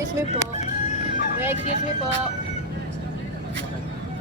excuse me po. Kuya, excuse me po.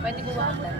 Pwede ko wakan.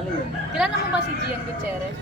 Ano yun? Kilala mo ba si Gian Gutierrez?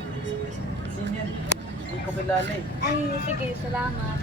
Sino yan? Hindi ko kilala eh. Ay, sige, salamat.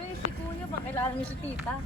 Uy, si Kuya, makilala niyo si Tita.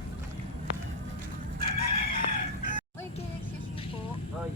Uy, excuse me po. Hoy.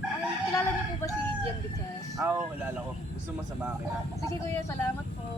Ay, kilala niyo po ba si Gian Gutierrez? Oo, kilala ko. Gusto mo samahan kita. Sige Kuya, salamat po.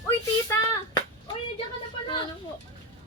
Uy, Tita! Uy, nandiyan ka na pala. Ano po?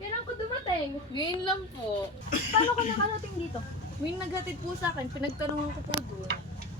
Kailan ko dumating? Ngayon lang po. Paano ka nakarating dito? May naghatid po sa akin, pinagtanungan ko po doon.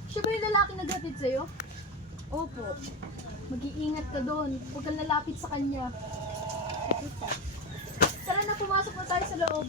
Siya ba yung lalaki naghatid sa'yo? Opo. Mag-iingat ka doon. Huwag kang lalapit sa kanya. Tara na, pumasok na tayo sa loob.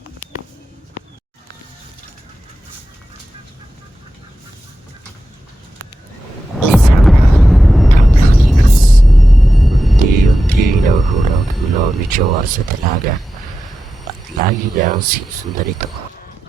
Unti-unti nahulog-hulog ni Jowa sa talaga at lagi niyang sinusundan ito.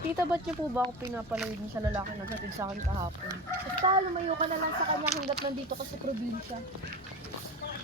Tita, ba't niyo po ba ako pinapalayo sa lalaki na naghatid sa akin kahapon? Basta lumayo ka na lang sa kanya hanggat nandito ka sa probinsya.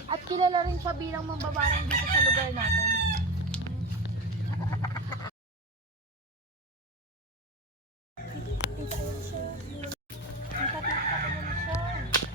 At kilala rin siya bilang mambabarang dito sa lugar natin.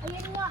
Ayan nga,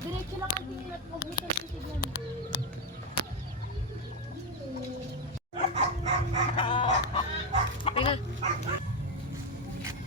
diretso lang ang tingin at huwag mo siyang titignan. Tita,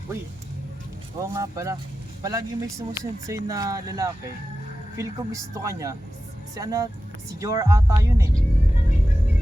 Uy. Oo nga pala. Palagi may sumusunod sa'yo na lalaki. Feel ko gusto ka niya. Si Jor ata yun eh.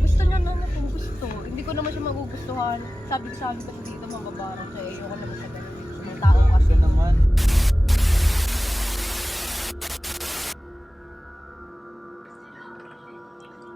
gusto niya naman kung gusto. Hindi ko naman siya magugustuhan. Sabi ko sa akin kasi dito mababarang siya. Ayoko naman sa ganun. Sa mga tao kasi. Kasi naman.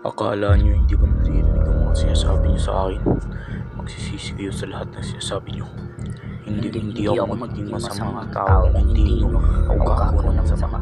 Akala niyo hindi ko naririnig ang mga sinasabi niyo sa akin. Magsisisi kayo sa lahat ng sinasabi niyo. Hindi ako magiging masamang tao kung hindi niyo ako kakuha ng sama.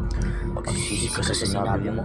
Magsisisi ka sa sinabi mo.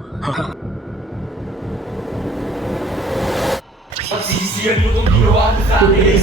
Pagsisisihan mo itong ginawa mo sa akin.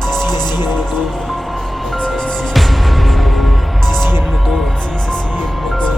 Sisihan mo to. Sisihan mo to. Sisihan mo to.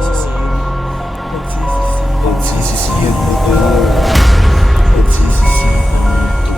Pagsisisihan mo to. Pagsisisihan mo to.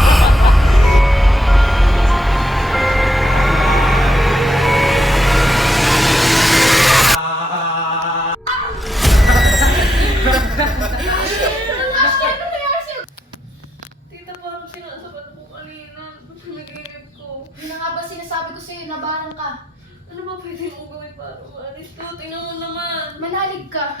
Tita, parang sinasabat po kanina. Pinaginip ko. Yun na nga ba sinasabi ko sa'yo, nabarang ka. Ano ba pwede mong gawin para umalis to? Tingnan mo naman. Manalig ka.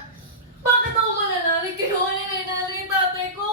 Bakit ako mananalig? Kinuha niya na yung nanay yung tatay ko!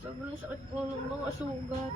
Sobrang sakit po ng mga sugat.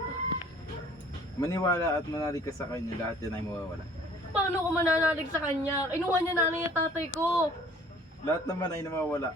Maniwala at manalig ka sa kanya, lahat yan ay mawawala. Paano ko mananalig sa kanya? Kinuha niya nanay at tatay ko. Lahat naman ay mawawala.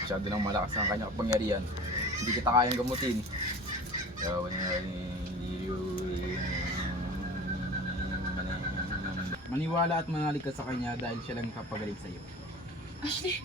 Masyado nang malakas ang kanyang kapangyarihan. Hindi kita kayang gamutin. Maniwala at manalig ka sa kanya dahil siya lang kapagaling sa iyo. Ashley!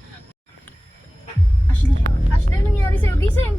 Ashley! Ashley, anong nangyari sa'yo? Gising!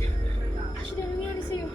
Ashley, anong nangyari sa'yo?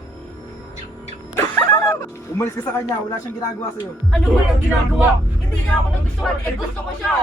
Umalis ka sa kanya, wala siyang ginagawa sa iyo. Ano ba yung ginagawa? Hindi niya ako nagustuhan. Eh, gusto ko siya.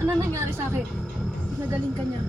Ano nangyari sa akin? na galing ka niya.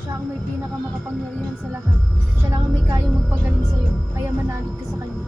Siya ang may pinakamakapangyarihan sa lahat. Siya lang ang may kayang magpagaling sa'yo, kaya manalig ka sa kanya.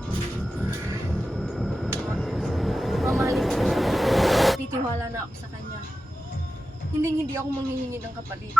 Mamahalin ko siya. Titiwala na ako sa kanya. Hindi ako manghihingi ng kapalit.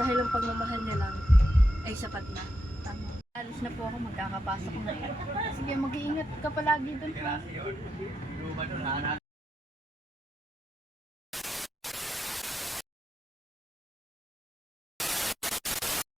Dahil ang pagmamahal niya lang ay sapat na. Tama. Alis na po ako, magkakapasok na eh. Sige, mag-iingat ka palagi dun, ha?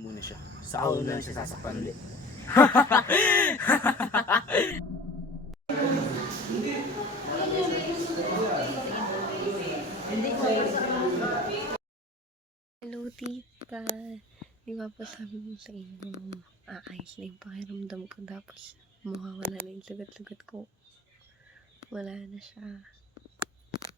Muna siya. Sa ulo na siya sasapandi. Hello, tita. Di ba po sabi mo sa inyo, aayos na yung pakiramdam ko tapos mawawala na yung sugat-sugat ko. Wala na siya.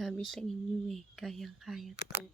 Sabi sa inyo eh, kayang-kaya to.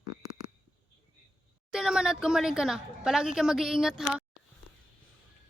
Ito naman at gumaling ka na. Palagi ka mag-iingat, ha?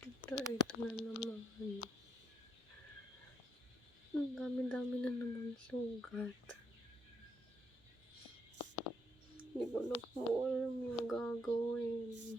Ito na naman. Ang dami-dami na naman sugat. Hindi ko na po alam yung gagawin.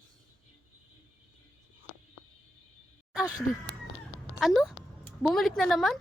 Ashley, ano? Bumalik na naman?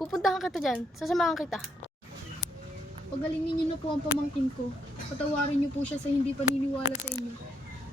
Pupuntahan kita dyan. Sasamahan kita. Pagalingin niyo na po ang pamangkin ko. Patawarin niyo po siya sa hindi paniniwala sa inyo.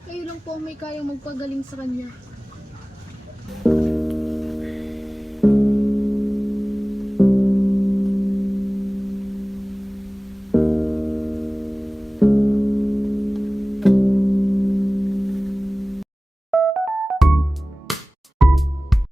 Kayo lang po ang may kayang magpagaling sa kanya.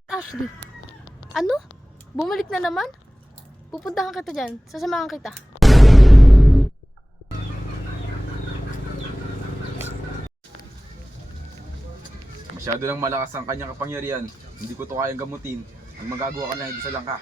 Ashley, ano? Bumalik na naman? Pupuntahan kita dyan. Sasamahan kita. Masyado lang malakas ang kanyang kapangyarihan. Hindi ko to kayang gamutin. Ang magagawa ka na, hindi sa lang ka.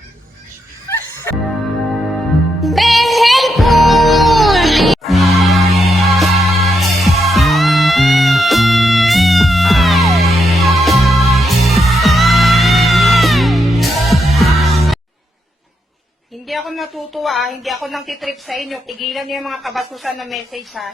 Hindi ako natutuwa, hindi ako nang titrip sa inyo. Tigilan niyo yung mga kabasusan na message, ha?